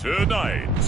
Tonight,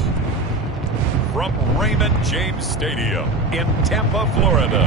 from Raymond James Stadium in Tampa, Florida,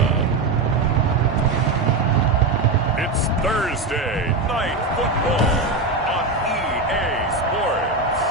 it's Thursday Night Football on EA Sports.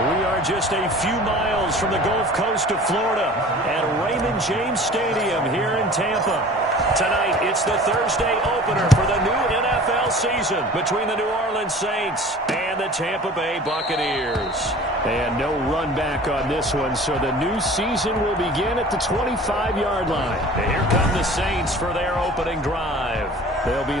We are just a few miles from the Gulf Coast of Florida at Raymond James Stadium here in Tampa. Tonight, it's the Thursday opener for the new NFL season between the New Orleans Saints and the Tampa Bay Buccaneers. And no run back on this one, so the new season will begin at the 25-yard line. And here come the Saints for their opening drive. They'll be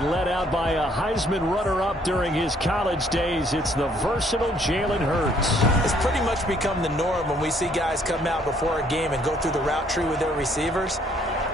led out by a Heisman runner-up during his college days. It's the versatile Jalen Hurts. It's pretty much become the norm when we see guys come out before a game and go through the route tree with their receivers.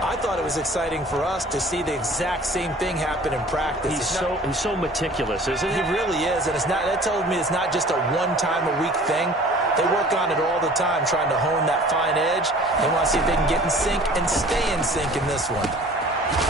I thought it was exciting for us to see the exact same thing happen in practice. He's so meticulous, isn't he? He really is, and that tells me it's not just a one-time-a-week thing. They work on it all the time, trying to hone that fine edge. They want to see if they can get in sync and stay in sync in this one.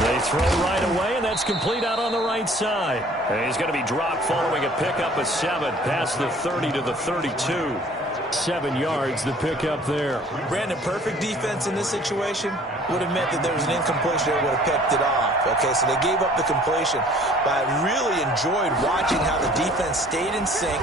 They throw right away, and that's complete out on the right side. And he's going to be dropped following a pickup of 7 past the 30 to the 32. 7 yards, the pickup there. Brandon, perfect defense in this situation would have meant that there was an incompletion that would have picked it off. Okay, so they gave up the completion. But I really enjoyed watching how the defense stayed in sync,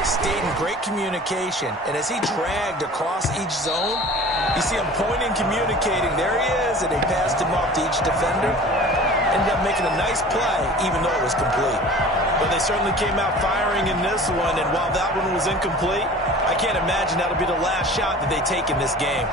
stayed in great communication, and as he dragged across each zone, you see him pointing, communicating. There he is, and they passed him off to each defender. Ended up making a nice play, even though it was complete. But they certainly came out firing in this one, and while that one was incomplete, I can't imagine that'll be the last shot that they take in this game.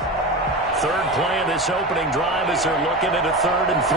Third play of this opening drive as they're looking at a 3rd and 3.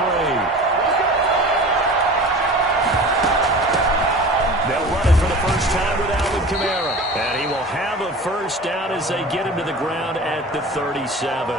They'll run it for the first time with Alvin Kamara. And he will have a first down as they get him to the ground at the 37.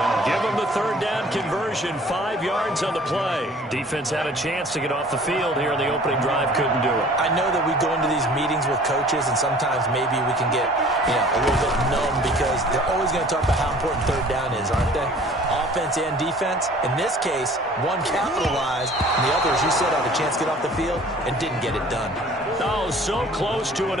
Give him the 3rd down conversion, 5 yards on the play. Defense had a chance to get off the field here in the opening drive, couldn't do it. I know that we go into these meetings with coaches, and sometimes maybe we can get a little bit numb because they're always going to talk about how important 3rd down is, aren't they? Offense and defense. In this case, one capitalized, and the other, as you said, had a chance to get off the field and didn't get it done. Oh, so close to an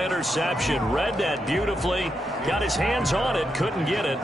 interception. Read that beautifully. Got his hands on it, couldn't get it.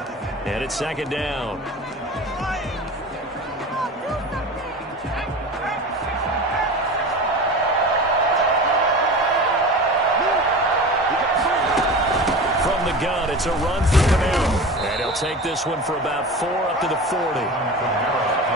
And it's 2nd down. From the gun, it's a run for Kamara. And he'll take this one for about 4 up to the 40.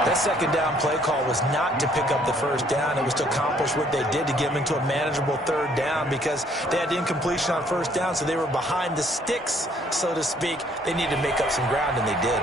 That 2nd down play call was not to pick up the 1st down. It was to accomplish what they did to get them into a manageable 3rd down because they had incompletion on 1st down, so they were behind the sticks, so to speak. They needed to make up some ground, and they did.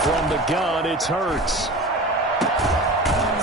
From the gun, it's Hurts.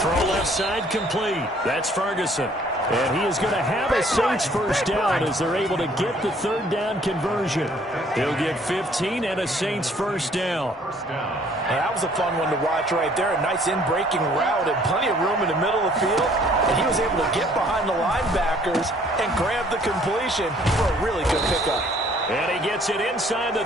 Throw left side complete. That's Ferguson. And he is going to have a Saints first down as they're able to get the 3rd down conversion. He'll get 15 and a Saints first down. And that was a fun one to watch right there. A nice in-breaking route and plenty of room in the middle of the field. And he was able to get behind the linebackers and grab the completion for a really good pickup. And he gets it inside the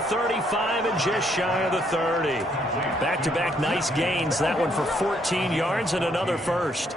35 and just shy of the 30. Back-to-back nice gains. That one for 14 yards and another first.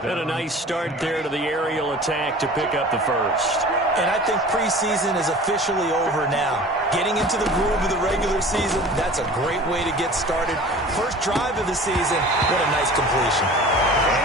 And a nice start there to the aerial attack to pick up the first. And I think preseason is officially over now. Getting into the groove of the regular season, that's a great way to get started. First drive of the season, what a nice completion.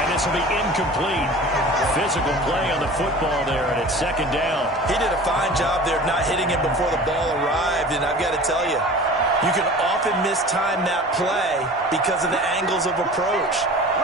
And this will be incomplete. Physical play on the football there, and it's 2nd down. He did a fine job there of not hitting it before the ball arrived, and I've got to tell you, you can often mistime that play because of the angles of approach.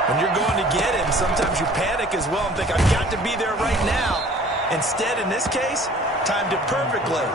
When you're going to get him, sometimes you panic as well and think, I've got to be there right now. Instead, in this case, timed it perfectly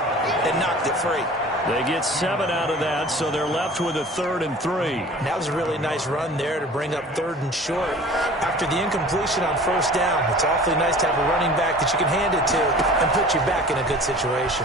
and knocked it free. They get 7 out of that, so they're left with a 3rd and 3. That was a really nice run there to bring up 3rd and short. After the incompletion on 1st down, it's awfully nice to have a running back that you can hand it to and put you back in a good situation.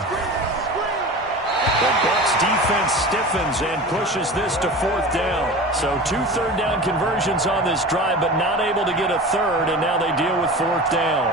The Bucs defense stiffens and pushes this to 4th down. So 2 3rd down conversions on this drive, but not able to get a 3rd, and now they deal with 4th down.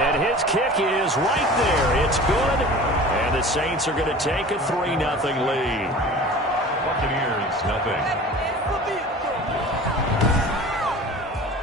And his kick is right there. It's good, and the Saints are going to take a 3-0 lead. Buccaneers, nothing.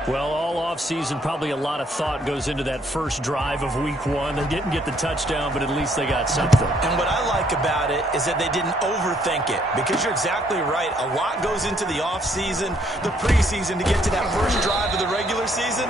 Well, all offseason, probably a lot of thought goes into that first drive of week one. They didn't get the touchdown, but at least they got something. And what I like about it is that they didn't overthink it, because you're exactly right. A lot goes into the offseason, the preseason, to get to that first drive of the regular season.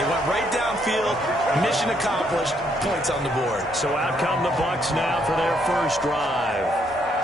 They went right downfield, mission accomplished, points on the board. So out come the Bucs now for their first drive.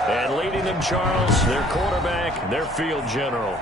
And leading them, Charles, their quarterback, their field general.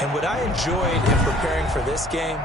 And what I enjoyed in preparing for this game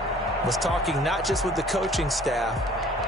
was talking not just with the coaching staff,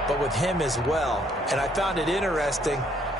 but with him as well. And I found it interesting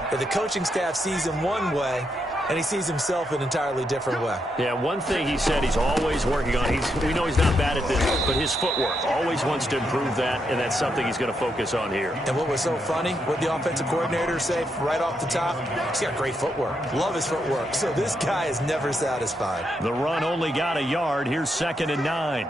that the coaching staff sees him one way, and he sees himself an entirely different way. Yeah, one thing he said he's always working on. We know he's not bad at this, but his footwork, always wants to improve that, and that's something he's going to focus on here. And what was so funny, what the offensive coordinator say right off the top, he's got great footwork. Love his footwork. So this guy is never satisfied. The run only got a yard. Here's 2nd and 9.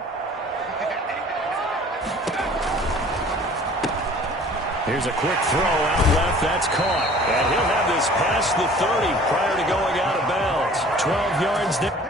Here's a quick throw out left. That's caught. And he'll have this past the 30 prior to going out of bounds. 12 yards there.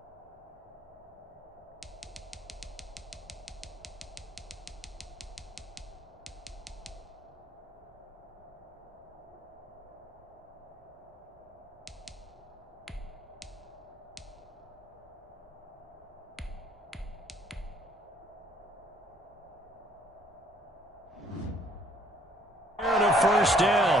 And a first down.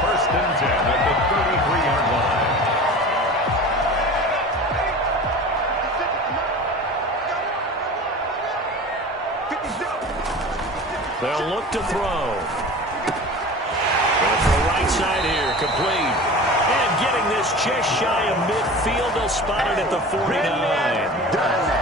1st and 10 at the 33-yard line. They'll look to throw. Going for the right side here, complete. And getting this just shy of midfield, they'll spot it at the 49.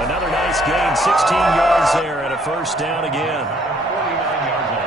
Another nice gain, 16 yards there, and a first down again. 49-yard line.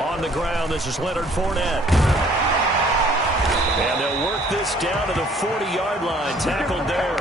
On the ground, this is Leonard Fournette. And they'll work this down to the 40-yard line, tackled there.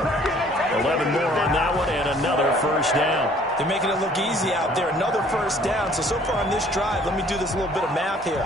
11 more on that one, and another first down. They're making it look easy out there. Another first down. So far on this drive, let me do this little bit of math here.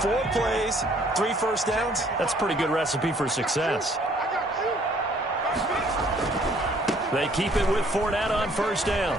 4 plays, 3 first downs. That's a pretty good recipe for success. They keep it with Fournette on first down.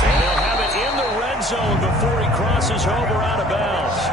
And they'll have it in the red zone before he crosses over out of bounds.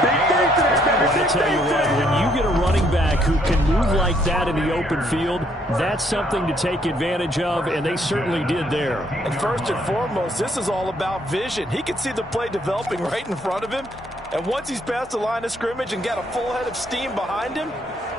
I tell you what, when you get a running back who can move like that in the open field, that's something to take advantage of, and they certainly did there. And first and foremost, this is all about vision. He can see the play developing right in front of him, and once he's past the line of scrimmage and got a full head of steam behind him,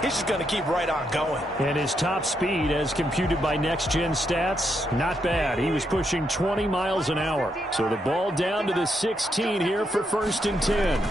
he's just going to keep right on going. And his top speed, as computed by Next Gen Stats, not bad. He was pushing 20 miles an hour. So the ball down to the 16 here for 1st and 10.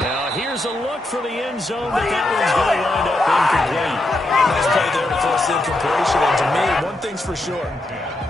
Now here's a look for the end zone, but that one's going to wind up incomplete. Nice play there to force the incompletion. And to me, one thing's for sure.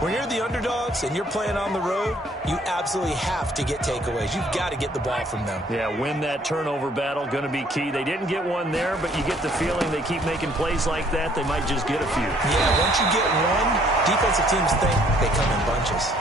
When you're the underdogs and you're playing on the road, you absolutely have to get takeaways. You've got to get the ball from them. Yeah, win that turnover battle, going to be key. They didn't get one there, but you get the feeling they keep making plays like that, they might just get a few. Yeah, once you get one, defensive teams think they come in bunches.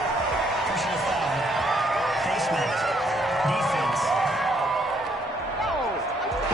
Personal foul. Face mask. Defense.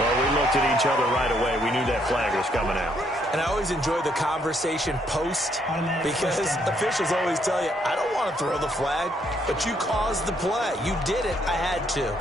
Well, we looked at each other right away. We knew that flag was coming out. And I always enjoy the conversation post, because officials always tell you, I don't want to throw the flag, but you caused the play. You did it. I had to.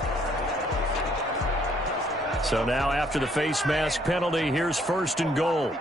So now after the face mask penalty, here's 1st and goal.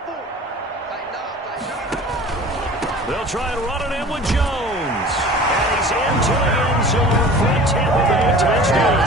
They'll try and run it in with Jones. And he's into the end zone for a Tampa Bay touchdown.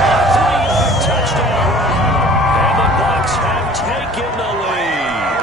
A 3-yard touchdown run. And the Bucs have taken the lead.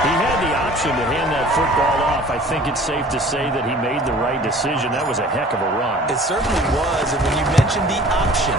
He had the option to hand that that football off, I think it's safe to say that he made the right decision. That was a heck of a run. It certainly was, and when you mentioned the option,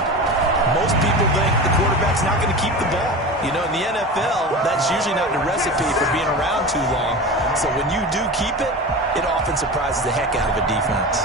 most people think the quarterback's not going to keep the ball. You know, in the NFL, that's usually not the recipe for being around too long. So when you do keep it, it often surprises the heck out of a defense.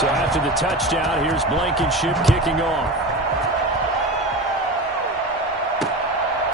So after the touchdown, here's Blankenship kicking off.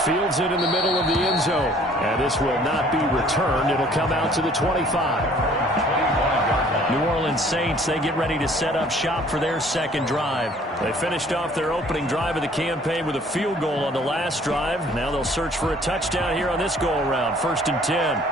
Fields it in the middle of the end zone. And this will not be returned. It'll come out to the 25. New Orleans Saints, they get ready to set up shop for their second drive. They finished off their opening drive of the campaign with a field goal on the last drive. Now they'll search for a touchdown here on this go-around. 1st and 10.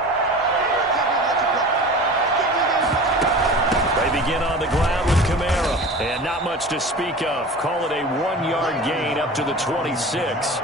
They begin on the ground with Kamara. And not much to speak of. Call it a 1-yard gain up to the 26.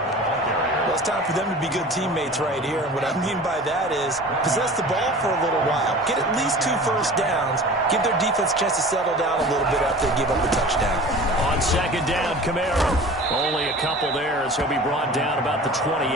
Well, it's time for them to be good teammates right here. And what I mean by that is possess the ball for a little while. Get at least 2 first downs. Give their defense a chance to settle down a little bit after they give up a touchdown. On second down, Kamara. Only a couple there as he'll be brought down about the 28.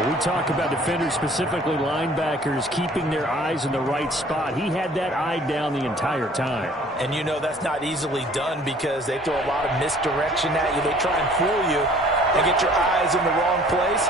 When we talk about defenders, specifically linebackers, keeping their eyes in the right spot. He had that eye down the entire time. And you know that's not easily done because they throw a lot of misdirection at you. They try and fool you and get your eyes in the wrong place.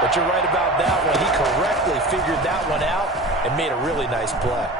But you're right about that one. He correctly figured that one out and made a really nice play.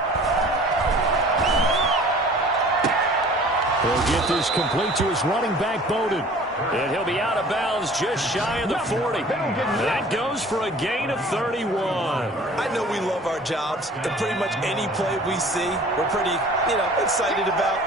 He'll get this complete to his running back, Bowden. And he'll be out of bounds just shy of the 40. That goes for a gain of 31. I know we love our jobs, and pretty much any play we see, we're pretty, excited about.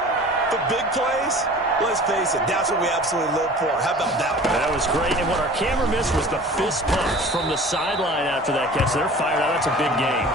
But big plays, let's face it, that's what we absolutely live for. How about that one? That was great. And what our camera missed was the fist pump from the sideline after that catch. They're fired out. That's a big gain.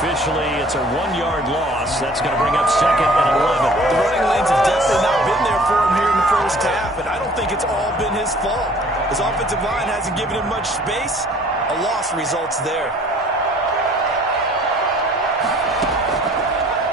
Officially, it's a 1-yard loss. That's going to bring up 2nd and 11. The running lanes have definitely not been there for him here in the first half, and I don't think it's all been his fault. His offensive line hasn't given him much space. A loss results there.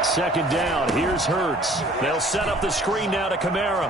2nd down. Here's Hurts. They'll set up the screen now to Kamara.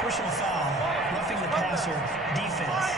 Personal foul. Roughing the passer. Defense.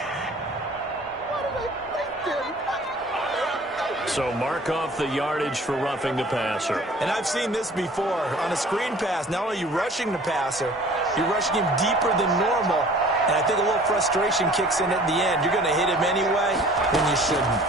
So mark off the yardage for roughing the passer. And I've seen this before. On a screen pass, not only are you rushing the passer, you're rushing him deeper than normal. And I think a little frustration kicks in at the end. You're going to hit him anyway when you shouldn't.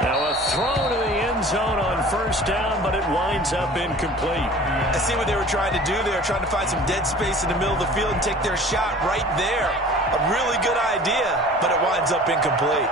Now a throw to the end zone on 1st down, but it winds up incomplete. I see what they were trying to do. They were trying to find some dead space in the middle of the field and take their shot right there. A really good idea, but it winds up incomplete.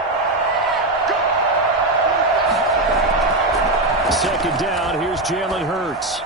2nd down, here's Jalen Hurts.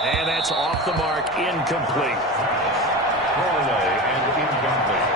And that's off the mark, incomplete. Throwaway and incomplete.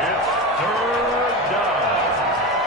It's 3rd down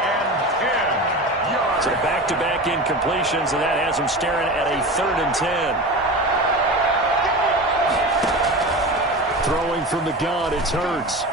and 10 yards. So back-to-back incompletions, and that has them staring at a 3rd and 10. Throwing from the gun, it's Hurts.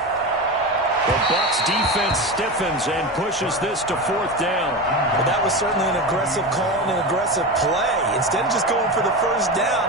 The Bucs defense stiffens and pushes this to 4th down. Well, that was certainly an aggressive call and an aggressive play. Instead of just going for the 1st down,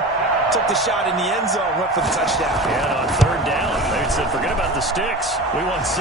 took the shot in the end zone, went for the touchdown. Yeah, and on 3rd down, they said, forget about the sticks. We want 6.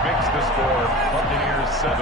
Makes the score Buccaneers 7,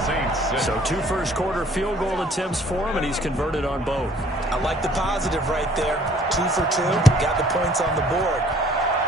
Saints 6. So 2 first-quarter field goal attempts for him, and he's converted on both. I like the positive right there. 2 for 2, got the points on the board.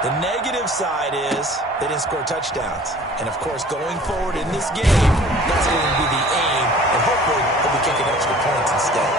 The negative side is they didn't score touchdowns. And, of course, going forward in this game, that's going to be the aim. And hopefully they'll be kicking extra points instead.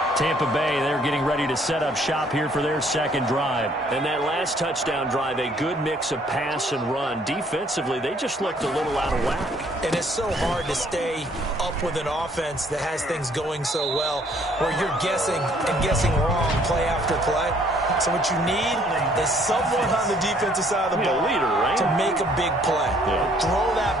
Tampa Bay, they're getting ready to set up shop here for their 2nd drive. And that last touchdown drive, a good mix of pass and run. Defensively, they just looked a little out of whack. And it's so hard to stay up with an offense that has things going so well, where you're guessing and guessing wrong play after play. So what you need is someone on the defensive side of the ball leader, right? to make a big play. Yeah. Throw that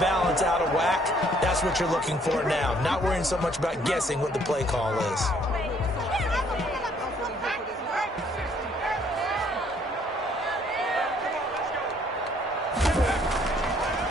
balance out of whack. That's what you're looking for now. Not worrying so much about guessing what the play call is.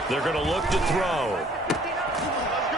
They're going to look to throw.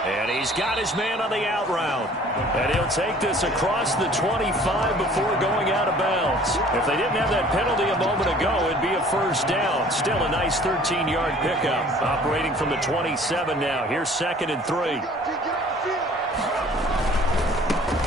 And he's got his man on the out route. And he'll take this across the 25 before going out of bounds. If they didn't have that penalty a moment ago, it'd be a first down. Still a nice 13-yard pickup. Operating from the 27 now. Here's 2nd and 3.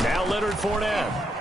Now Leonard Fournette.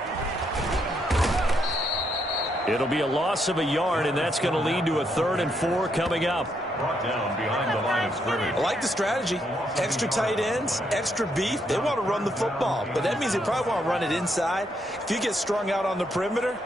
It'll be a loss of a yard, and that's going to lead to a 3rd and 4 coming up. Brought down behind the line of scrimmage. I like the strategy. Extra tight ends, extra beef. They want to run the football, but that means they probably want to run it inside. If you get strung out on the perimeter,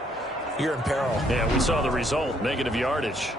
you're in peril. Yeah, we saw the result, negative yardage.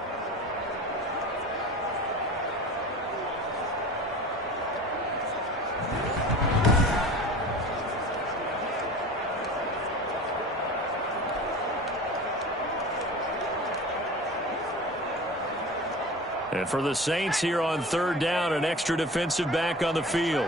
And for the Saints here on 3rd down, an extra defensive back on the field.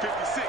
56.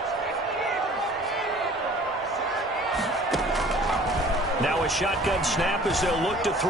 Now a shotgun snap as they'll look to throw.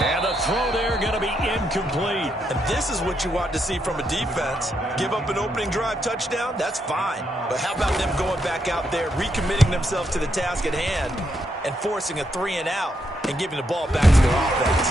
And the throw there going to be incomplete. And this is what you want to see from a defense. Give up an opening drive touchdown, that's fine. But how about them going back out there, recommitting themselves to the task at hand, and forcing a 3-and-out and giving the ball back to their offense.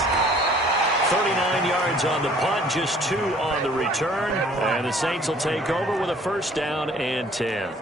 39 yards on the punt, just 2 on the return. And the Saints will take over with a 1st down and 10.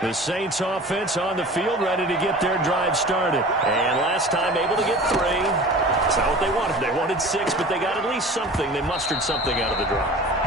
The Saints offense on the field, ready to get their drive started. And last time able to get 3. That's not what they wanted. They wanted 6, but they got at least something. They mustered something out of the drive.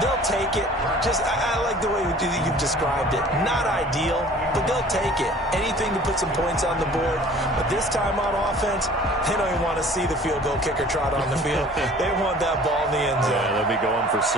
They'll take it. I like the way you've described it. Not ideal, but they'll take it. Anything to put some points on the board. But this time on offense, they don't even want to see the field goal kicker trot on the field. They want that ball in the end zone. Yeah, they'll be going for 6.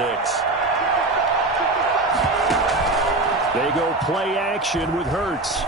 They go play action with Hurts.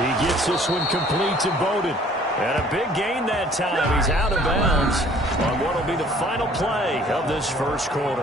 He gets this one complete to Bowden. And a big gain that time. He's out of bounds on what will be the final play of this first quarter.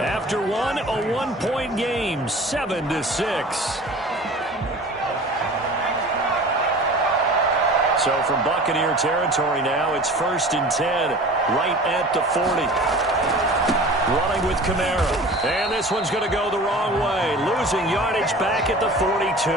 After one, a 1-point game, 7-6. So from Buccaneer territory now, it's 1st and 10, right at the 40. Running with Kamara. And this one's going to go the wrong way. Losing yardage back at the 42.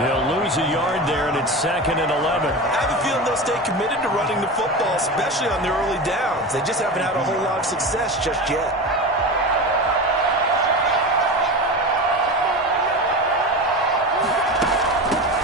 They'll lose a yard there, and it's 2nd and 11. I have a feeling they'll stay committed to running the football, especially on their early downs. They just haven't had a whole lot of success just yet.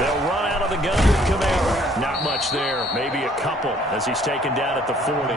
They'll run out of the gun with Kamara. Not much there. Maybe a couple as he's taken down at the 40.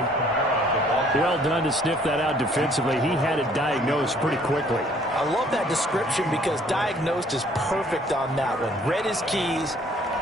Well done to sniff that out defensively. He had it diagnosed pretty quickly. I love that description because diagnosed is perfect on that one. Read his keys,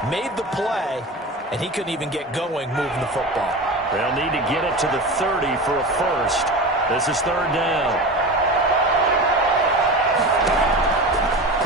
made the play, and he couldn't even get going moving the football. They'll need to get it to the 30 for a first. This is 3rd down.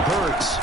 Hurts.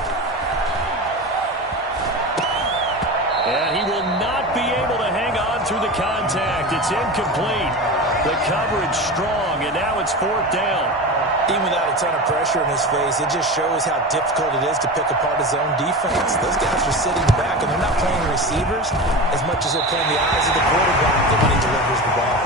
And he will not be able to hang on through the contact. It's incomplete. The coverage strong, and now it's 4th down. Even without a ton of pressure in his face, it just shows how difficult it is to pick apart his own defense. Those guys are sitting back, and they're not playing receivers as much as they're playing the eyes of the quarterback when he delivers the ball.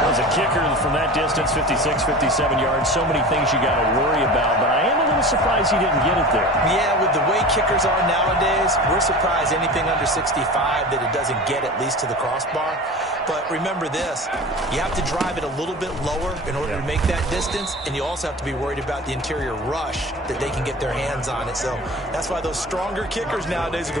As a kicker from that distance, 56, 57 yards, so many things you got to worry about, but I am a little surprised he didn't get it there. Yeah, with the way kickers are nowadays, we're surprised anything under 65 that it doesn't get at least to the crossbar. But remember this, you have to drive it a little bit lower in order to make that distance, and you also have to be worried about the interior rush that they can get their hands on it. So that's why those stronger kickers nowadays who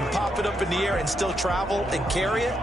can pop it up in the air and still travel and carry it,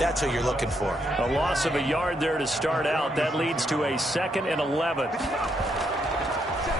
that's what you're looking for. A loss of a yard there to start out. That leads to a 2nd and 11.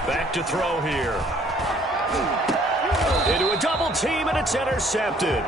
Back to throw here. Into a double team, and it's intercepted.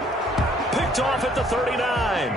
Picked off at the 39.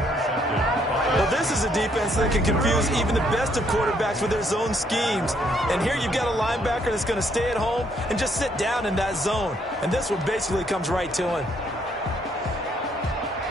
Well, this is a defense that can confuse even the best of quarterbacks with their zone schemes. And here you've got a linebacker that's going to stay at home and just sit down in that zone. And this one basically comes right to him.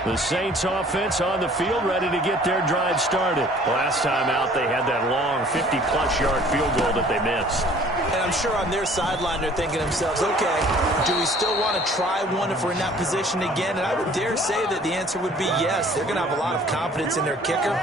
The Saints offense on the field, ready to get their drive started. Last time out, they had that long 50-plus yard field goal that they missed. And I'm sure on their sideline, they're thinking to themselves, okay, do we still want to try one if we're in that position again? And I would dare say that the answer would be yes. They're going to have a lot of confidence in their kicker.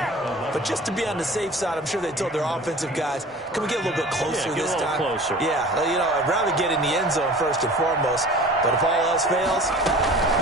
But just to be on the safe side, I'm sure they told their offensive guys, can we get a little bit closer this time? Closer. Yeah, you know, I'd rather get in the end zone first and foremost. But if all else fails,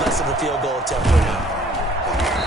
less of a field goal attempt for now.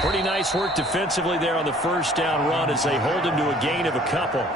Pretty nice work defensively there on the first down run as they hold him to a gain of a couple.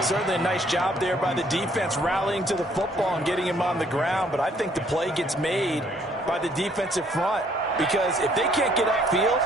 Certainly a nice job there by the defense rallying to the football and getting him on the ground. But I think the play gets made by the defensive front because if they can't get upfield,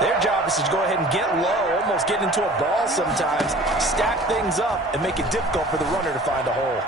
their job is to go ahead and get low, almost get into a ball sometimes, stack things up, and make it difficult for the runner to find a hole.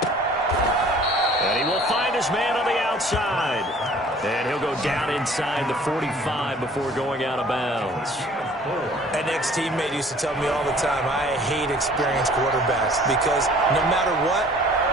And he will find his man on the outside. And he'll go down inside the 45 before going out of bounds. An ex-teammate used to tell me all the time, I hate experienced quarterbacks because no matter what,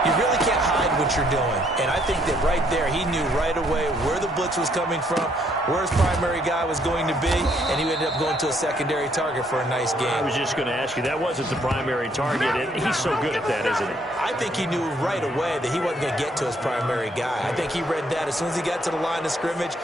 you really can't hide what you're doing. And I think that right there, he knew right away where the blitz was coming from, where his primary guy was going to be, and he ended up going to a secondary target for a nice game. I was just going to ask you, that wasn't the primary target. He's so good at that, isn't he? I think he knew right away that he wasn't going to get to his primary guy. I think he read that as soon as he got to the line of scrimmage,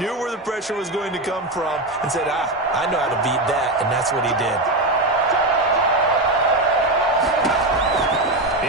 knew where the pressure was going to come from, and said, I know how to beat that, and that's what he did.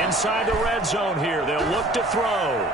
Inside the red zone here, they'll look to throw.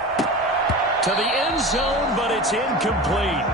To the end zone, but it's incomplete.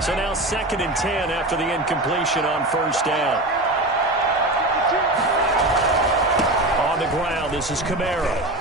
So now 2nd and 10 after the incompletion on first down. On the ground, this is Kamara.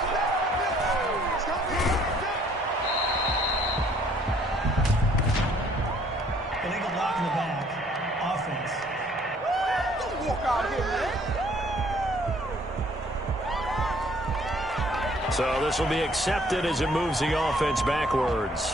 So this will be accepted as it moves the offense backwards.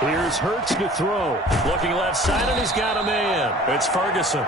Here's Hurts to throw. Looking left side, and he's got a man. It's Ferguson.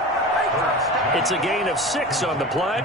It's a gain of 6 on the play.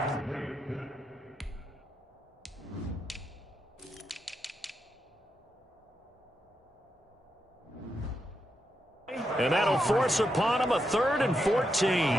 And that'll force upon him a 3rd and 14. And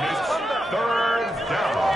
it's 3rd down.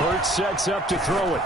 Hurts sets up to throw it.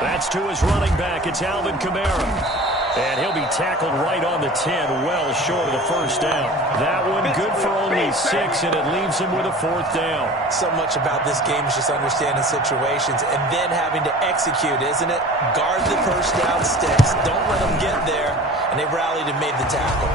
That's to his running back. It's Alvin Kamara. And he'll be tackled right on the 10, well short of the first down. That one good for only 6, and it leaves him with a 4th down. So much about this game is just understanding situations and then having to execute, isn't it? Guard the first down sticks. Don't let them get there. And they rallied and made the tackle.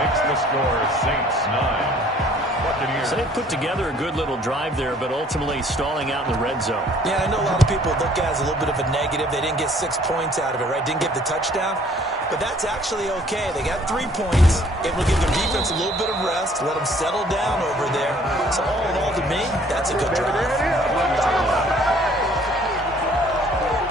Makes the score Saints 9. So they put together a good little drive there, but ultimately stalling out in the red zone. Yeah, I know a lot of people look at it as a little bit of a negative. They didn't get 6 points out of it, right? Didn't get the touchdown. But that's actually okay. They got 3 points. It will give their defense a little bit of rest, let them settle down over there. So all in all, to me, that's a good drive.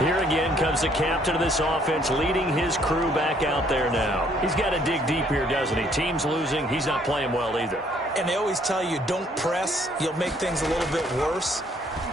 Here again comes the captain of this offense, leading his crew back out there now. He's got to dig deep here, doesn't he? Team's losing. He's not playing well either. And they always tell you, don't press. You'll make things a little bit worse.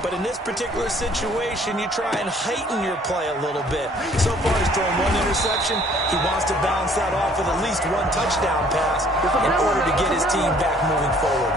But in this particular situation, you try and heighten your play a little bit. So far, he's thrown 1 interception. He wants to bounce that off with at least 1 touchdown pass in order to get his team back moving forward.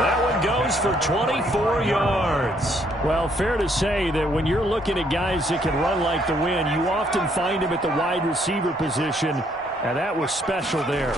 That one goes for 24 yards. Well, fair to say that when you're looking at guys that can run like the wind, you often find them at the wide receiver position, and that was special there.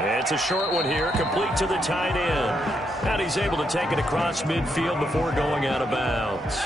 It's a short one here, complete to the tight end. And he's able to take it across midfield before going out of bounds.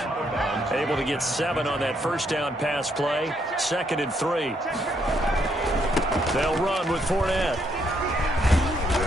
Able to get 7 on that first down pass play. 2nd and 3. They'll run with Fournette.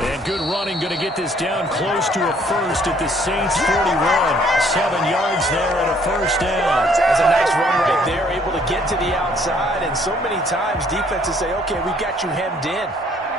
And good running, going to get this down close to a first at the Saints 41. 7 yards there and a first down. That's a nice run right there, able to get to the outside. And so many times defenses say, okay, we got you hemmed in.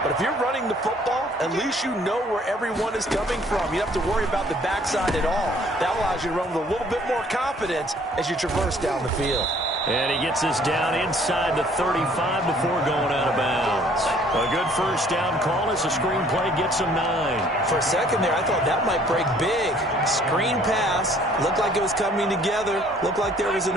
But if you're running the football, at least you know where everyone is coming from. You don't have to worry about the backside at all. That allows you to run with a little bit more confidence as you traverse down the field. And he gets us down inside the 35 before going out of bounds. A good first down call as the screenplay gets him 9. For a second there, I thought that might break big. Screen pass. Looked like it was coming together. Looked like there was an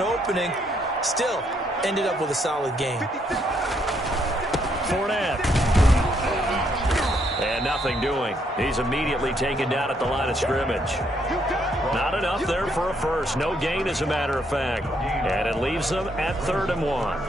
opening. Still, ended up with a solid game. Fournette. And nothing doing. He's immediately taken down at the line of scrimmage. Not enough there for a first. No gain, as a matter of fact. And it leaves them at 3rd and 1.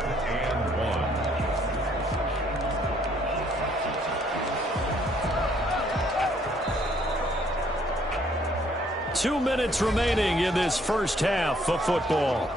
2 minutes remaining in this first half of football.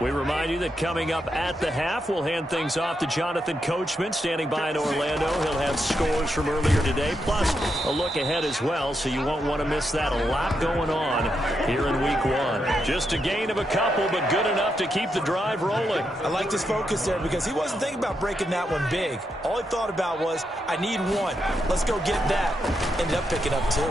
We remind you that coming up at the half, we'll hand things off to Jonathan Coachman, standing by in Orlando. He'll have scores from earlier today, plus a look ahead as well, so you won't want to miss that. A lot going on here in Week 1. Just a gain of a couple, but good enough to keep the drive rolling. I like his focus there because he wasn't thinking about breaking that one big. All he thought about was, I need one. Let's go get that. Ended up picking up 2.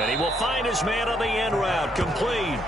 And he will find his man on the end route, complete.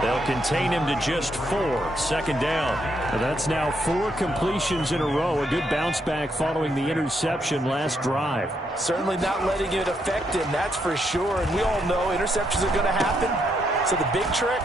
They'll contain him to just 4. 2nd down. Well, that's now 4 completions in a row. A good bounce back following the interception last drive. Certainly not letting it affect him, that's for sure. And we all know interceptions are going to happen. So the big trick,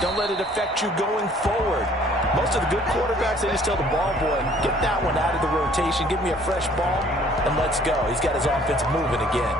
don't let it affect you going forward. Most of the good quarterbacks, they just tell the ball boy, get that one out of the rotation, give me a fresh ball, and let's go. He's got his offense moving again.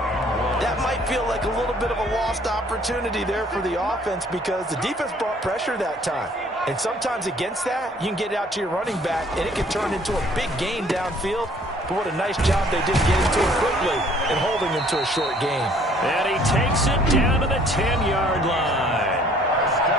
That might feel like a little bit of a lost opportunity there for the offense because the defense brought pressure that time. And sometimes against that, you can get it out to your running back, and it can turn into a big gain downfield. But what a nice job they did getting to him quickly and holding him to a short gain. And he takes it down to the 10-yard line.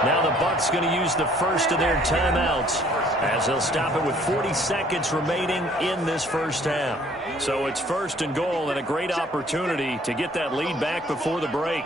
Now the Bucs going to use the first of their timeouts as they'll stop it with 40 seconds remaining in this first half. So it's 1st and goal and a great opportunity to get that lead back before the break.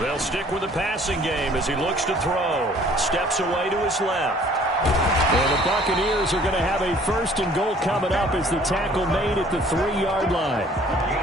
They'll stick with the passing game as he looks to throw. Steps away to his left. And the Buccaneers are going to have a 1st and goal coming up as the tackle made at the 3-yard line.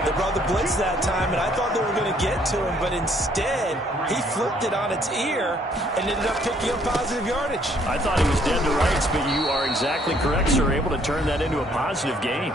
They brought the blitz that time, and I thought they were going to get to him, but instead, he flipped it on its ear and ended up picking up positive yardage. I thought he was dead to rights, but you are exactly correct, sir. Able to turn that into a positive gain.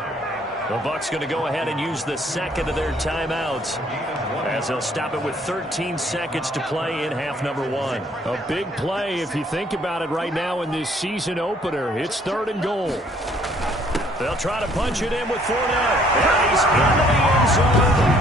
The Bucs going to go ahead and use the 2nd of their timeouts as they'll stop it with 13 seconds to play in half number 1. A big play if you think about it right now in this season opener. It's 3rd and goal. They'll try to punch it in with Fournette. And he's into the end zone.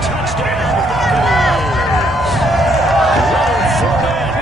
Touchdown, Buccaneers. Leonard Fournette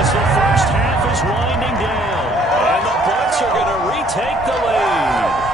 as the first half is winding down. And the Bucs are going to retake the lead.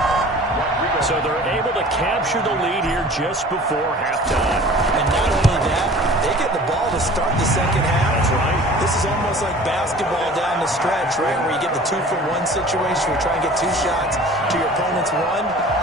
So they're able to capture the lead here just before halftime. And not only that, they get the ball to start the second half. That's right. This is almost like basketball down the stretch, right, where you get the 2-for-1 situation where you try and get 2 shots to your opponent's 1.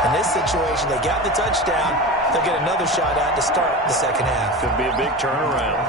In this situation, they got the touchdown. They'll get another shot at to start the second half. Could be a big turnaround.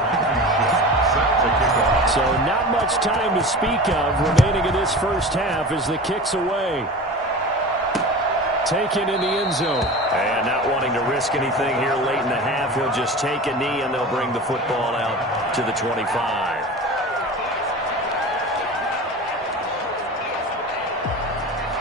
So not much time to speak of remaining in this first half as the kick's away. Taken in the end zone. And not wanting to risk anything here late in the half, he'll just take a knee and they'll bring the football out to the 25.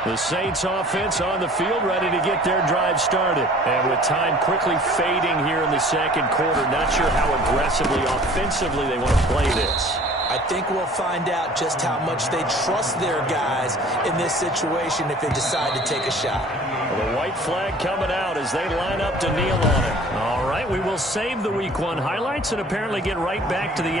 The Saints offense on the field ready to get their drive started. And with time quickly fading here in the second quarter, not sure how aggressively, offensively they want to play this. I think we'll find out just how much they trust their guys in this situation if they decide to take a shot. Well, the white flag coming out as they line up to kneel on it. All right, we will save the Week 1 highlights and apparently get right back to the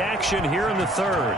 action here in the 3rd.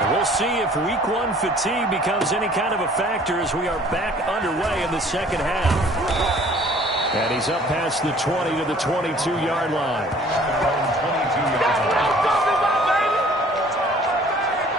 And we'll see if Week 1 fatigue becomes any kind of a factor as we are back underway in the second half. And he's up past the 20 to the 22-yard line.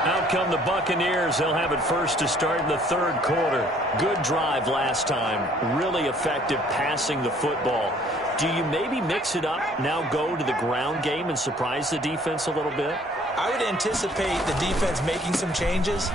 Out come the Buccaneers. They'll have it first to start in the third quarter. Good drive last time. Really effective passing the football. Do you maybe mix it up, now go to the ground game and surprise the defense a little bit? I would anticipate the defense making some changes,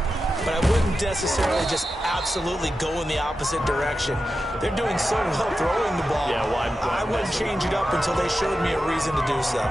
but I wouldn't necessarily just absolutely go in the opposite direction. They're doing so well throwing the ball. Yeah, I wouldn't change it up until they showed me a reason to do so.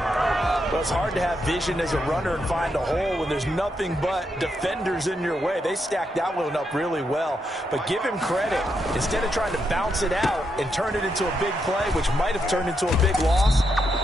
Well, it's hard to have vision as a runner and find a hole when there's nothing but defenders in your way. They stacked that one up really well. But give him credit. Instead of trying to bounce it out and turn it into a big play, which might have turned into a big loss,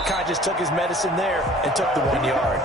kind of just took his medicine there and took the 1 yard.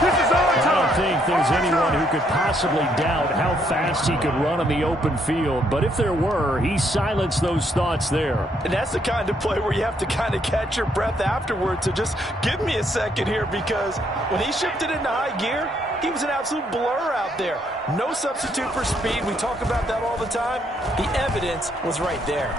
I don't think there's anyone who could possibly doubt how fast he could run on the open field. But if there were, he silenced those thoughts there. And that's the kind of play where you have to kind of catch your breath afterwards. So just give me a second here, because when he shifted into high gear, he was an absolute blur out there. No substitute for speed. We talk about that all the time. The evidence was right there.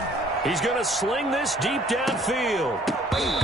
He's going to sling this deep downfield.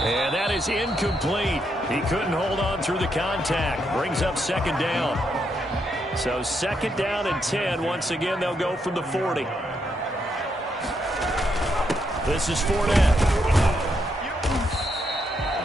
And that is incomplete. He couldn't hold on through the contact. Brings up second down. So second down and 10. Once again, they'll go from the 40. This is Fournette.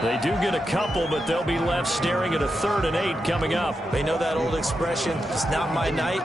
They do get a couple, but they'll be left staring at a 3rd and 8 coming up. They know that old expression, it's not my night.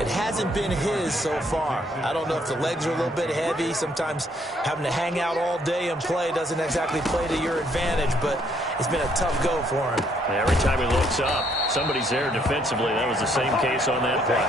It hasn't been his so far. I don't know if the legs are a little bit heavy. Sometimes having to hang out all day and play doesn't exactly play to your advantage, but it's been a tough go for him. Every time he looks up, somebody's there defensively. That was the same case on that play.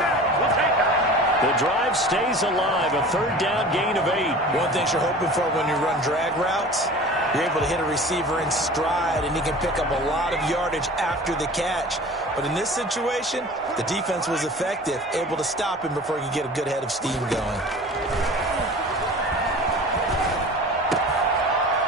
The drive stays alive, a 3rd down gain of 8. One thing you're hoping for when you run drag routes, you're able to hit a receiver in stride, and he can pick up a lot of yardage after the catch. But in this situation, the defense was effective, able to stop him before he could get a good head of steam going.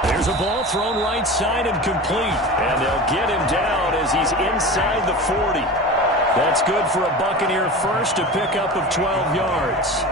There's a ball thrown right side and complete. And they'll get him down as he's inside the 40. That's good for a Buccaneer first, to pick up of 12 yards.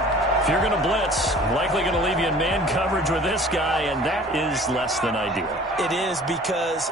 If you're going to blitz, likely going to leave you in man coverage with this guy, and that is less than ideal. It is, because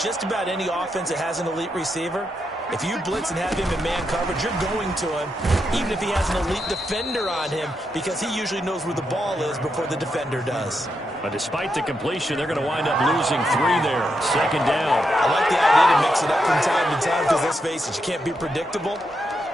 just about any offense that has an elite receiver, if you blitz and have him in man coverage, you're going to him, even if he has an elite defender on him, because he usually knows where the ball is before the defender does. But despite the completion, they're going to wind up losing 3 there. Second down. I like the idea to mix it up from time to time, because let's face it, you can't be predictable.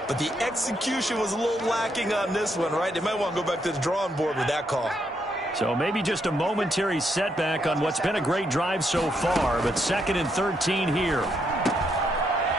But the execution was a little lacking on this one, right? They might want to go back to the drawing board with that call. So maybe just a momentary setback on what's been a great drive so far, but 2nd and 13 here.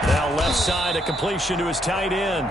Now left side, a completion to his tight end.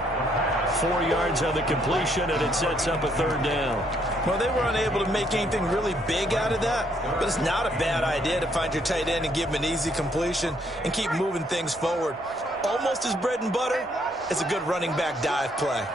4 yards on the completion, and it sets up a 3rd down. Well, they were unable to make anything really big out of that, but it's not a bad idea to find your tight end and give him an easy completion and keep moving things forward. Almost his bread and butter is a good running back dive play.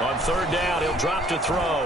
On 3rd down, he'll drop to throw.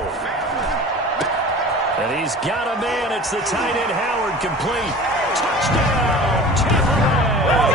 And he's got a man. It's the tight end, Howard, complete. Touchdown, Tampa Bay.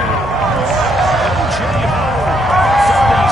O.J. Howard,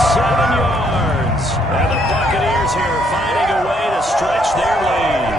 37 yards. And the Buccaneers here finding a way to stretch their lead.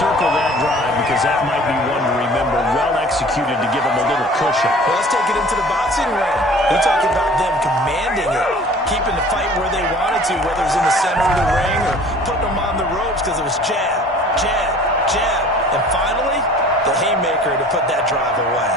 Circle that drive, because that might be one to remember. Well executed to give them a little cushion. Well, let's take it into the boxing ring. You talk about them commanding it, keeping the fight where they wanted to, whether it was in the center of the ring or putting them on the ropes, because it was jab, jab, jab. And finally, the haymaker to put that drive away.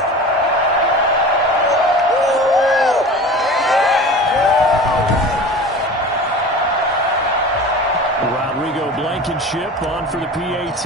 Rodrigo Blankenship on for the PAT.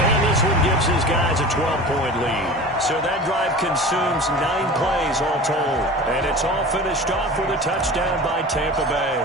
And this one gives his guys a 12-point lead. So that drive consumes 9 plays all told. And it's all finished off with a touchdown by Tampa Bay.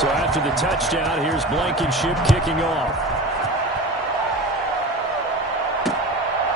So after the touchdown, here's Blankenship kicking off.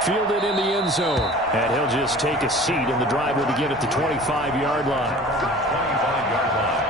Fielded in the end zone. And he'll just take a seat, and the drive will begin at the 25-yard line.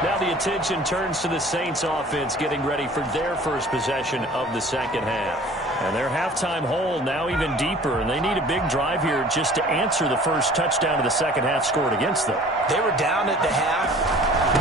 Now the attention turns to the Saints offense getting ready for their first possession of the second half. And their halftime hole now even deeper, and they need a big drive here just to answer the first touchdown of the second half scored against them. They were down at the half.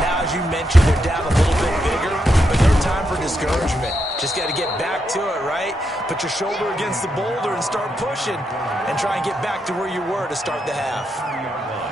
Now, as you mentioned, they're down a little bit bigger, but no time for discouragement. Just got to get back to it, right? Put your shoulder against the boulder and start pushing and try and get back to where you were to start the half.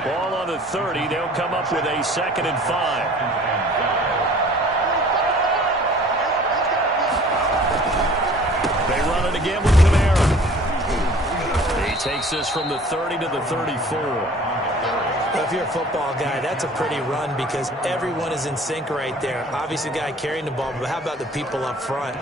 Ball on the 30. They'll come up with a 2nd and 5. They run it again with Kamara. He takes this from the 30 to the 34. Well, if you're a football guy, that's a pretty run because everyone is in sync right there. Obviously, the guy carrying the ball, but how about the people up front?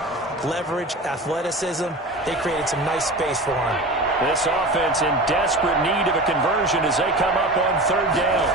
Leverage, athleticism, they created some nice space for him. This offense in desperate need of a conversion as they come up on 3rd down.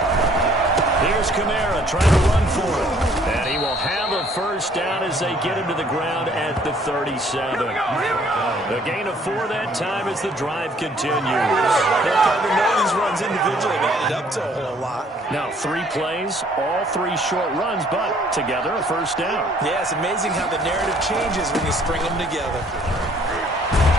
Here's Kamara trying to run for it. And he will have a first down as they get him to the ground at the 37. A gain of 4 that time as the drive continues. They're starting to know these runs individually have added up to a whole lot. Now 3 plays, all 3 short runs, but together a first down. Yeah, it's amazing how the narrative changes when you string them together.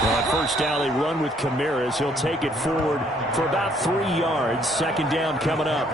Well, at first down, they run with Kamara as he'll take it forward for about 3 yards. 2nd down coming up.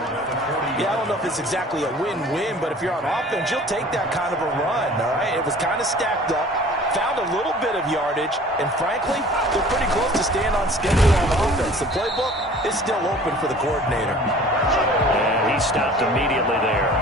Yeah, I don't know if it's exactly a win-win, but if you're on offense, you'll take that kind of a run, all right? It was kind of stacked up, found a little bit of yardage, and frankly, they're pretty close to staying on schedule on offense. The playbook is still open for the coordinator. And he stopped immediately there.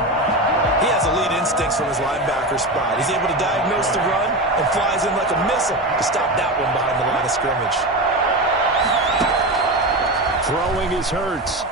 He has elite instincts from his linebacker spot. He's able to diagnose the run and flies in like a missile to stop that one behind the line of scrimmage. Throwing is Hurts.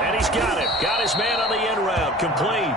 And he's got it. Got his man on the end route. Complete.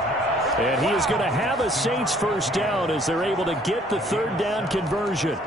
And he is going to have a Saints first down as they're able to get the 3rd down conversion.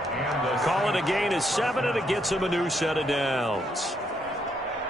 Call it a gain of 7, and it gets him a new set of downs.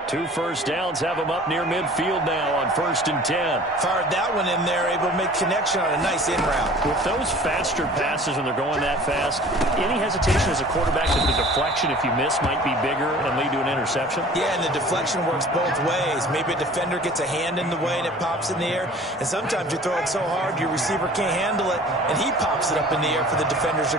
2 first downs have him up near midfield now on 1st and 10. Fired that one in there, able to make connection on a nice in route. With those faster passes when they're going that fast, any hesitation as a quarterback that the deflection, if you miss, might be bigger and lead to an interception? Yeah, and the deflection works both ways. Maybe a defender gets a hand in the way and it pops in the air. And sometimes you throw it so hard your receiver can't handle it, and he pops it up in the air for the defenders to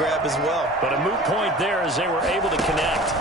grab as well. But a moot point there as they were able to connect.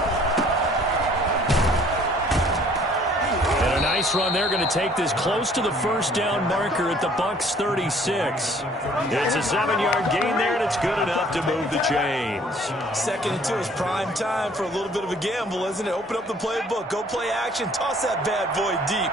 Nice run. They're going to take this close to the first down marker at the Bucs 36. It's a 7-yard gain there, and it's good enough to move the chains. 2nd and 2 is prime time for a little bit of a gamble, isn't it? Open up the playbook, go play action, toss that bad boy deep.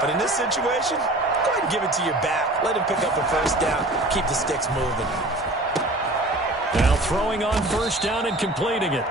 But in this situation, go ahead and give it to your back. Let him pick up a first down. Keep the sticks moving. Now throwing on first down and completing it.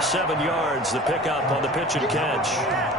7 yards, the pickup on the pitch and catch.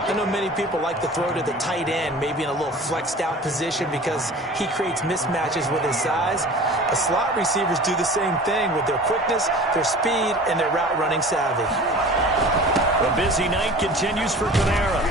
I know many people like to throw to the tight end, maybe in a little flexed out position because he creates mismatches with his size. But slot receivers do the same thing with their quickness, their speed, and their route running savvy. A busy night continues for Kamara.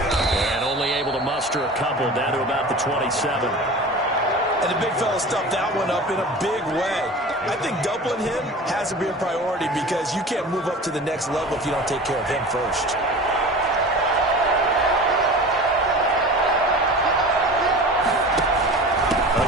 And only able to muster a couple down to about the 27. And the big fella stuffed that one up in a big way. I think doubling him has to be a priority because you can't move up to the next level if you don't take care of him first.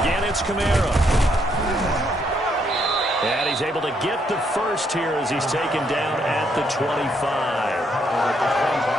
Again, it's Kamara. And he's able to get the first here as he's taken down at the 25.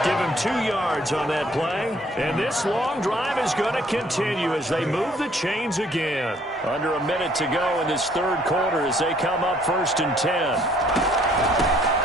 Give him 2 yards on that play. And this long drive is going to continue as they move the chains again. Under a minute to go in this 3rd quarter as they come up 1st and 10.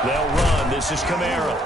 They'll run. This is Kamara.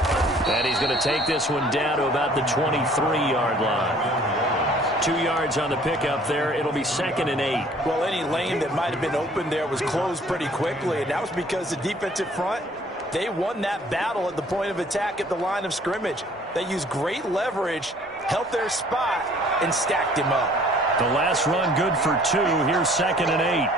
And he's going to take this one down to about the 23-yard line. 2 yards on the pickup there. It'll be 2nd and 8. Well, any lane that might have been open there was closed pretty quickly, and that was because the defensive front, they won that battle at the point of attack at the line of scrimmage. They used great leverage, held their spot, and stacked him up. The last run good for 2. Here's 2nd and 8.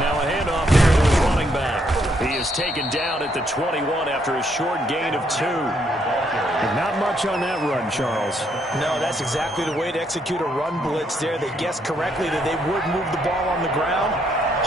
Now a handoff here to his running back. He is taken down at the 21 after a short gain of 2. Not much on that run, Charles. No, that's exactly the way to execute a run blitz there. They guessed correctly that they would move the ball on the ground,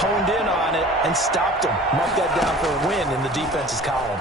honed in on it, and stopped him. Marked that down for a win in the defense's column.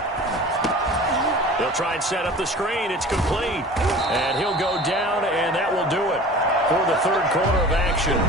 They'll try and set up the screen. It's complete. And he'll go down, and that will do it for the 3rd quarter of action.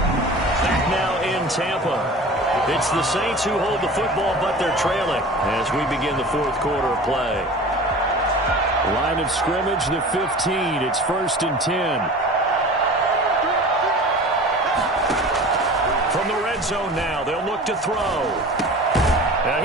Back now in Tampa. It's the Saints who hold the football, but they're trailing as we begin the fourth quarter of play. Line of scrimmage, the 15. It's 1st and 10. From the red zone now, they'll look to throw.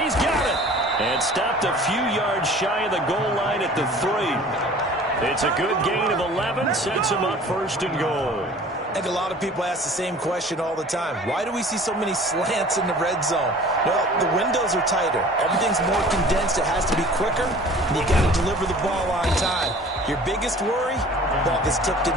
He's got it. And stopped a few yards shy of the goal line at the 3. It's a good gain of 11, sets him up 1st and goal. I think a lot of people ask the same question all the time. Why do we see so many slants in the red zone? Well, the windows are tighter. Everything's more condensed. It has to be quicker, and you got to deliver the ball on time. Your biggest worry, ball gets tipped in.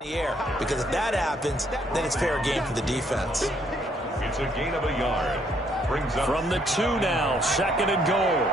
The air, because if that happens, then it's fair game for the defense. It's a gain of a yard. Brings up from the 2 now, 2nd and goal.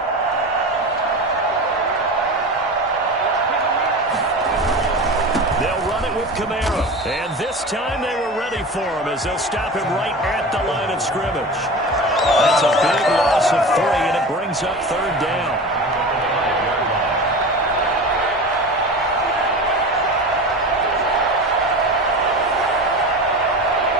They'll run it with Kamara. And this time they were ready for him as they'll stop him right at the line of scrimmage. That's a big loss of 3, and it brings up 3rd down.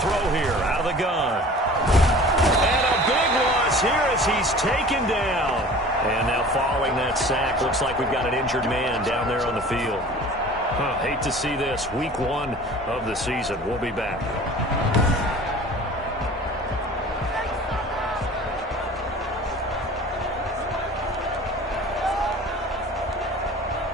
Throw here out of the gun. And a big loss here as he's taken down. And now following that sack, looks like we've got an injured man down there on the field. Hate to see this. Week 1 of the season. We'll be back.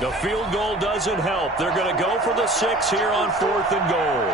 The field goal doesn't help. They're going to go for the 6 here on 4th and goal.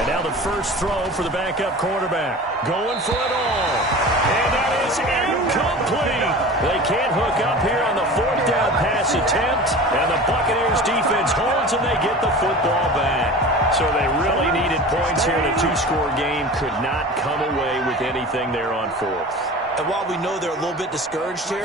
And now the first throw for the backup quarterback. Going for it all. And that is incomplete. They can't hook up here on the 4th down pass attempt. And the Buccaneers defense holds and they get the football back. So they really needed points here in a 2-score game. Could not come away with anything there on 4th. And while we know they're a little bit discouraged here,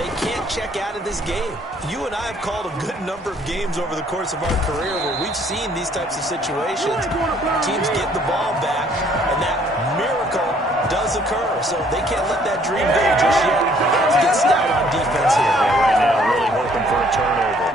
they can't check out of this game. You and I have called a good number of games over the course of our career where we've seen these types of situations. Teams get the ball back, and that miracle does occur. So they can't let that dream go just yet. To get stout on defense here. Yeah, right now, really hoping for a turnover.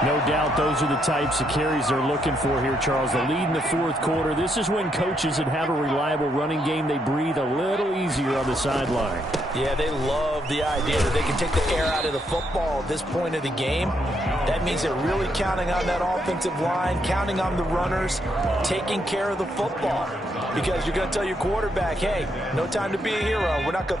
No doubt those are the types of carries they're looking for here, Charles. The lead in the 4th quarter. This is when coaches that have a reliable running game, they breathe a little easier on the sideline. Yeah, they love the idea that they can take the air out of the football at this point of the game. That means they're really counting on that offensive line, counting on the runners, taking care of the football. Because you're going to tell your quarterback, hey, no time to be a hero. We're not going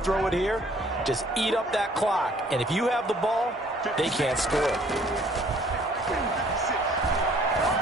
to throw it here. Just eat up that clock. And if you have the ball, they can't score.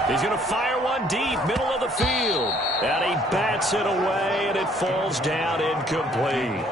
He's going to fire one deep, middle of the field. And he bats it away, and it falls down incomplete.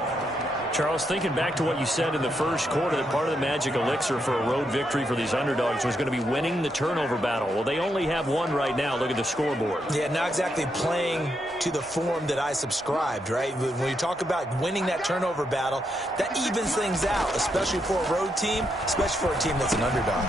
Charles, thinking back to what you said in the first quarter, that part of the magic elixir for a road victory for these underdogs was going to be winning the turnover battle. Well, they only have one right now. Look at the scoreboard. Yeah, not exactly playing to the form that I subscribed, right? When you talk about winning that turnover battle, that evens things out, especially for a road team, especially for a team that's an underdog.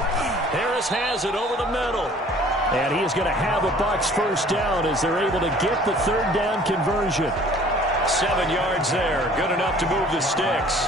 Harris has it over the middle. And he is going to have a Bucs first down as they're able to get the 3rd down conversion. 7 yards there, good enough to move the sticks.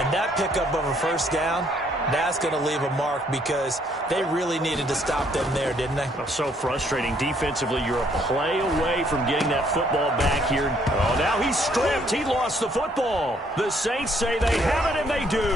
And that pickup of a first down, that's going to leave a mark because they really needed to stop them there, didn't they? So frustrating. Defensively, you're a play away from getting that football back here. Oh, now he's stripped. He lost the football. The Saints say they have it, and they do.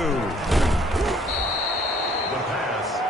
The pass.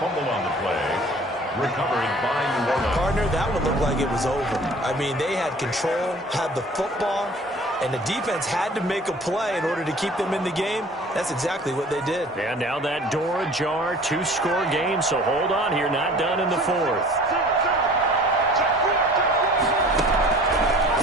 Fumble on the play. Recovered by New Orleans. Partner, that one looked like it was over. I mean, they had control, had the football, and the defense had to make a play in order to keep them in the game. That's exactly what they did. And now that door ajar, 2-score game, so hold on here, not done in the 4th.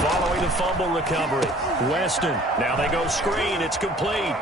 Following the fumble recovery, Weston. Now they go screen, it's complete.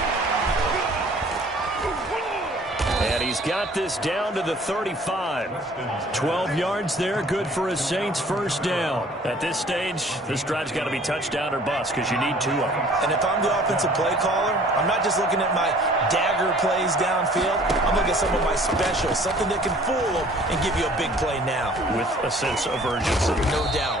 And And he's got this down to the 35. 12 yards there, good for a Saints first down. At this stage, this drive's got to be touchdown or bust because you need 2 of them. And if I'm the offensive play caller, I'm not just looking at my dagger plays downfield. I'm looking at some of my specials, something that can fool them and give you a big play now. With a sense of urgency. No doubt.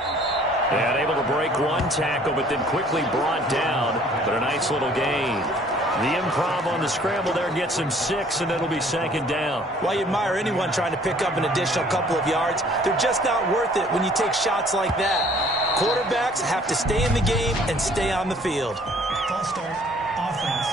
And able to break 1 tackle, but then quickly brought down. But a nice little gain. The improv on the scramble there gets him 6, and it'll be 2nd down. While you admire anyone trying to pick up an additional couple of yards, they're just not worth it when you take shots like that. Quarterbacks have to stay in the game and stay on the field. False start, offense.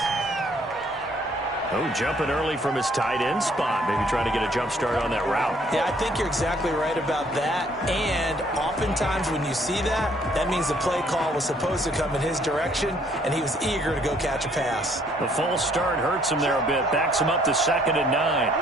Oh, jumping early from his tight end spot. Maybe trying to get a jump start on that route. Yeah, I think you're exactly right about that. And oftentimes when you see that, that means the play call was supposed to come in his direction, and he was eager to go catch a pass. The false start hurts him there a bit. Backs him up to 2nd and 9.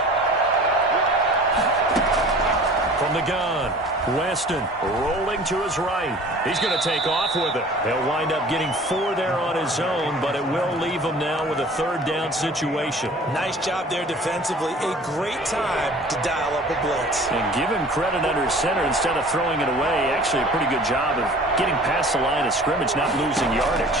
From the gun, Weston rolling to his right. He's going to take off with it. He'll wind up getting 4 there on his own, but it will leave him now with a 3rd down situation. Nice job there defensively. A great time to dial up a blitz. And give him credit under center instead of throwing it away. Actually, a pretty good job of getting past the line of scrimmage, not losing yardage.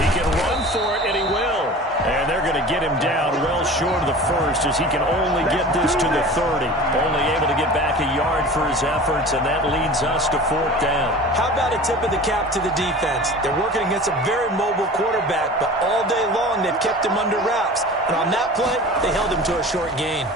He can run for it, and he will. And they're going to get him down well short of the 1st as he can only get this to the 30. Only able to get back a yard for his efforts, and that leads us to 4th down. How about a tip of the cap to the defense? They're working against a very mobile quarterback, but all day long they've kept him under wraps. And on that play, they held him to a short gain.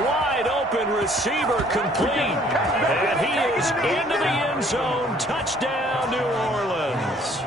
Wide open receiver complete. And he is into the end zone. Touchdown, New Orleans.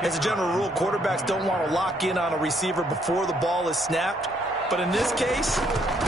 As a general rule, quarterbacks don't want to lock in on a receiver before the ball is snapped. But in this case,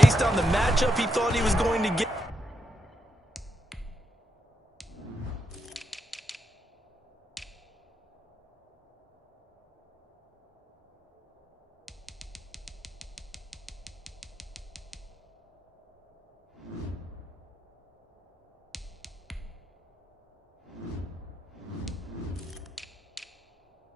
based on the matchup he thought he was going to get,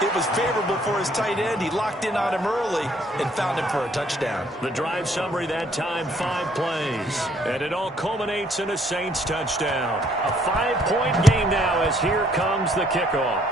it was favorable for his tight end. He locked in on him early and found him for a touchdown. The drive summary that time, 5 plays. And it all culminates in a Saints touchdown. A 5-point game now as here comes the kickoff.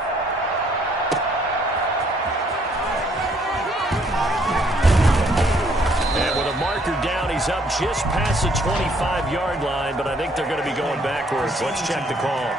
And with a marker down, he's up just past the 25-yard line, but I think they're going to be going backwards. Let's check the call.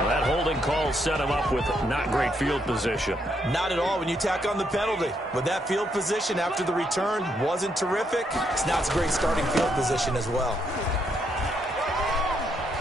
That holding call set him up with not great field position. Not at all when you tack on the penalty. But that field position after the return wasn't terrific. It's not a great starting field position as well.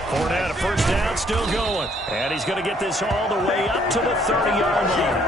Fournette, a first down, still going. And he's going to get this all the way up to the 30-yard line.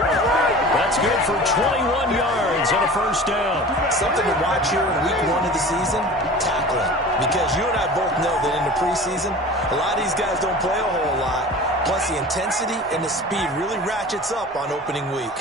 That's good for 21 yards and a first down. Something to watch here in week 1 of the season, tackling. Because you and I both know that in the preseason, a lot of these guys don't play a whole lot. Plus, the intensity and the speed really ratchets up on opening week.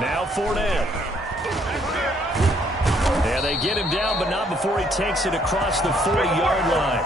Now Fournette. And they get him down, but not before he takes it across the 40-yard line.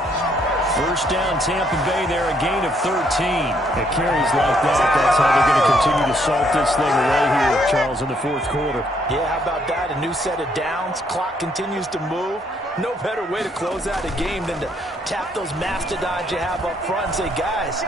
First down, Tampa Bay there, a gain of 13. It carries like that. That's how they're going to continue to salt this thing away here, Charles, in the 4th quarter. Yeah, how about that? A new set of downs. Clock continues to move. No better way to close out a game than to tap those mastodons you have up front and say, guys,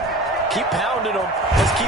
keep pounding them. Let's keep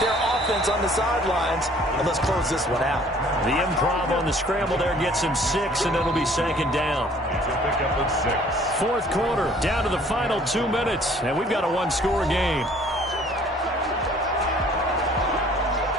their offense on the sidelines, and let's close this one out. The improv on the scramble there gets him 6, and it'll be 2nd down. It's a pickup of 6. 4th quarter, down to the final 2 minutes, and we've got a 1-score game.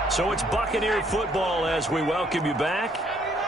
So it's Buccaneer football as we welcome you back.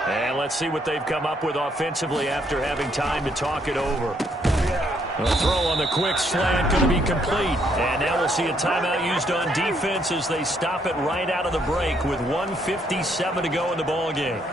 And let's see what they've come up with offensively after having time to talk it over. A throw on the quick slant going to be complete. And now we'll see a timeout used on defense as they stop it right out of the break with 1:57 to go in the ballgame.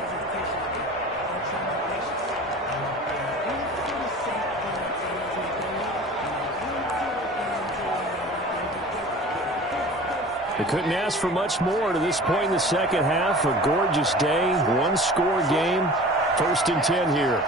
They couldn't ask for much more to this point in the second half. A gorgeous day, one-score game. 1st and 10 here.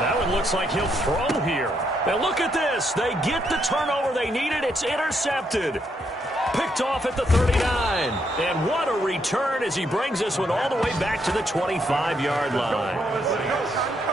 That one looks like he'll throw here. And look at this. They get the turnover they needed. It's intercepted. Picked off at the 39. And what a return as he brings this one all the way back to the 25-yard line.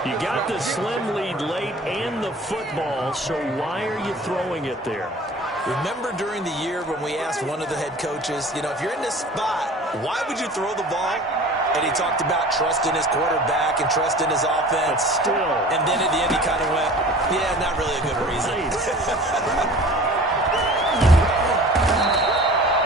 You got the slim lead late and the football, so why are you throwing it there? Remember during the year when we asked one of the head coaches, you know, if you're in this spot, why would you throw the ball? And he talked about trusting his quarterback and trusting his offense. But still. And then at the end he kind of went, yeah, not really a good reason.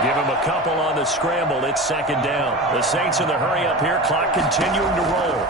Give him a couple on the scramble. It's 2nd down. The Saints in the hurry up here. Clock continuing to roll.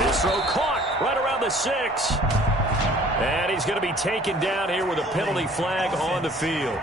His throw caught right around the 6. And he's going to be taken down here with a penalty flag on the field.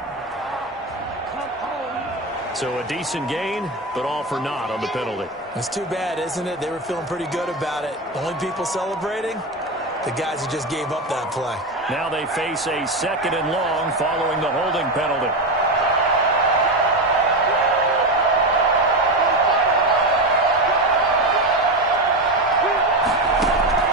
So a decent gain, but all for naught on the penalty. It's too bad, isn't it? They were feeling pretty good about it. Only people celebrating, the guys who just gave up that play. Now they face a 2nd and long following the holding penalty.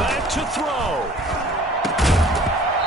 Back to throw.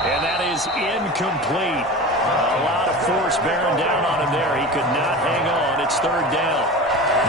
And that is incomplete. A lot of force bearing down on him there. He could not hang on. It's 3rd down.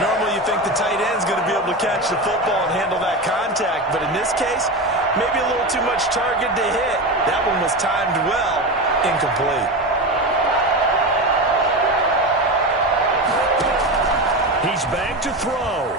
Normally you think the tight end's going to be able to catch the football and handle that contact, but in this case, maybe a little too much target to hit. That one was timed well. Incomplete. He's back to throw.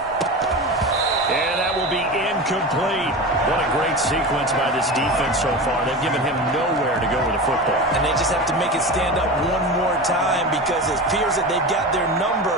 And that will be incomplete. What a great sequence by this defense so far. They've given him nowhere to go with the football. And they just have to make it stand up one more time because it appears that they've got their number.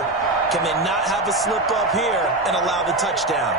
Can they not have a slip up here and allow the touchdown?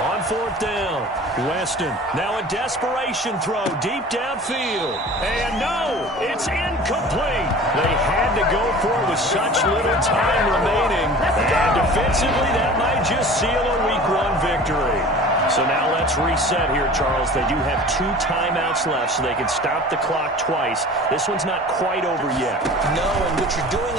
On 4th down, Weston. Now a desperation throw deep downfield. And no, it's incomplete. They had to go for it with such little time remaining. And defensively, that might just seal a Week 1 victory. So now let's reset here, Charles. They do have 2 timeouts left, so they can stop the clock twice. This one's not quite over yet. No, and what you're doing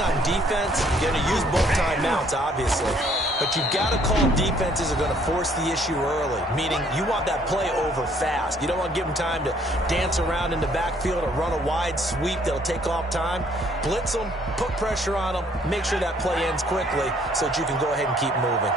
on defense, you're going to use both timeouts, obviously. But you've got to call defenses are going to force the issue early, meaning you want that play over fast. You don't want to give them time to dance around in the backfield or run a wide sweep that'll take off time. Blitz them, put pressure on them, make sure that play ends quickly so that you can go ahead and keep moving.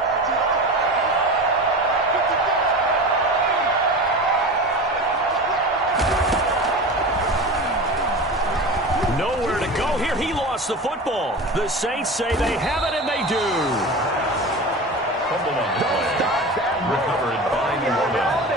Nowhere to go here. He lost the football. The Saints say they have it, and they do. Fumble on the play. Recovered by New Orleans.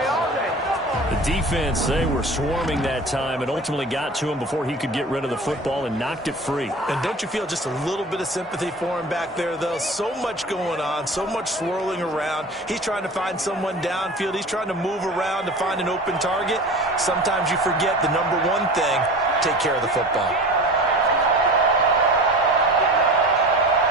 The defense, they were swarming that time and ultimately got to him before he could get rid of the football and knocked it free. And don't you feel just a little bit of sympathy for him back there, though? So much going on, so much swirling around. He's trying to find someone downfield. He's trying to move around to find an open target. Sometimes you forget the number one thing, take care of the football.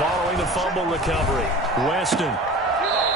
Following the fumble recovery, Weston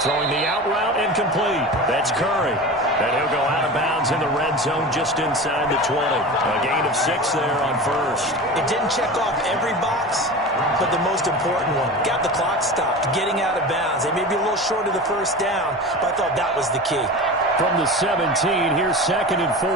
throwing the out route incomplete. That's Curry. And he'll go out of bounds in the red zone just inside the 20. A gain of 6 there on first. It didn't check off every box, but the most important one. Got the clock stopped, getting out of bounds. They may be a little short of the first down, but I thought that was the key. From the 17, here's 2nd and 4.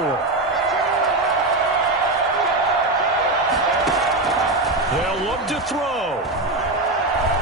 They'll look to throw.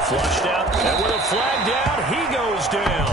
Flushed out, and with a flag down, he goes down.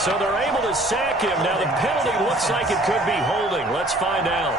So they're able to sack him. Now the penalty looks like it could be holding. Let's find out.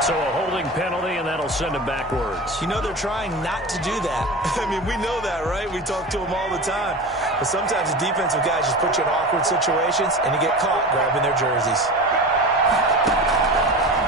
So a holding penalty, and that'll send him backwards. You know they're trying not to do that. I mean, we know that, right? We talk to them all the time. But sometimes the defensive guys just put you in awkward situations, and you get caught grabbing their jerseys.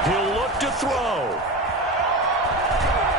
He'll look to throw.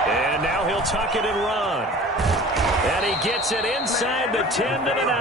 And now he'll tuck it and run. And he gets it inside the 10 to the 9.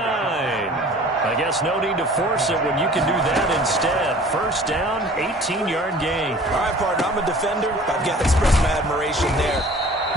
I guess no need to force it when you can do that instead. First down, 18-yard gain. All right, partner, I'm a defender. I've got to express my admiration there.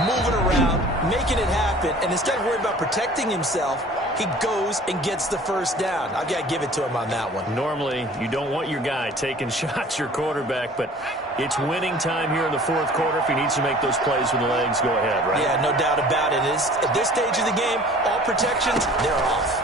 Moving around, making it happen, and instead of worrying about protecting himself, he goes and gets the first down. I've got to give it to him on that one. Normally, you don't want your guy taking shots, your quarterback, but it's winning time here in the fourth quarter. If he needs to make those plays with the legs, go ahead, right? Yeah, no doubt about it. At this stage of the game, all protections, they're off.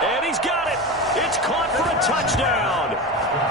And he's got it. It's caught for a touchdown.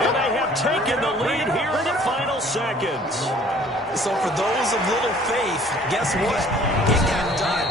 And they have taken the lead here in the final seconds. So for those of little faith, guess what? It got done.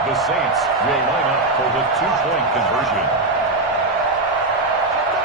The Saints will line up for the two-point conversion.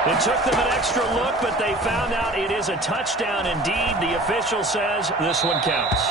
It took them an extra look, but they found out it is a touchdown indeed. The official says this one counts.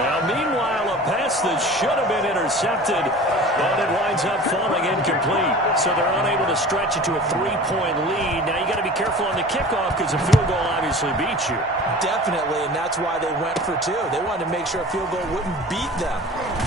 Now, meanwhile, a pass that should have been intercepted, and it winds up falling incomplete. So they're unable to stretch it to a 3-point lead. Now, you got to be careful on the kickoff because a field goal obviously beats you. Definitely, and that's why they went for two. They wanted to make sure a field goal wouldn't beat them.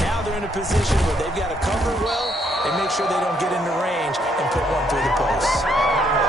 Now they're in a position where they've got to cover well and make sure they don't get into range and put one through the post.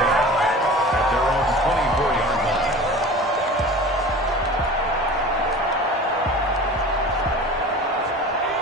At their own 24-yard line.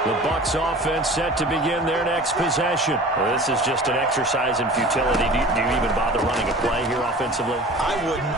The Bucs offense set to begin their next possession. Well, this is just an exercise in futility. Do you even bother running a play here offensively? I wouldn't,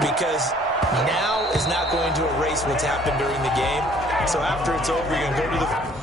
because now is not going to erase what's happened during the game. So after it's over, you're going to go to the...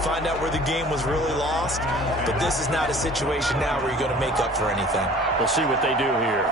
find out where the game was really lost, but this is not a situation now where you're going to make up for anything. We'll see what they do here.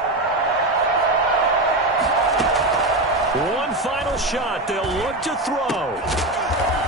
One final shot. They'll look to throw.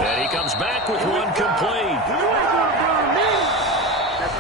And he comes back with one complete.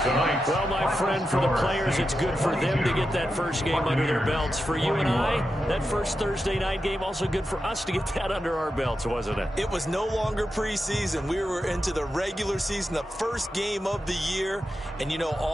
Tonight, Well, my friend, for the players, it's good for them to get that first game under their belts. For you and I, that first Thursday night game, also good for us to get that under our belts, wasn't it? It was no longer preseason. We were into the regular season, the first game of the year, and you know, all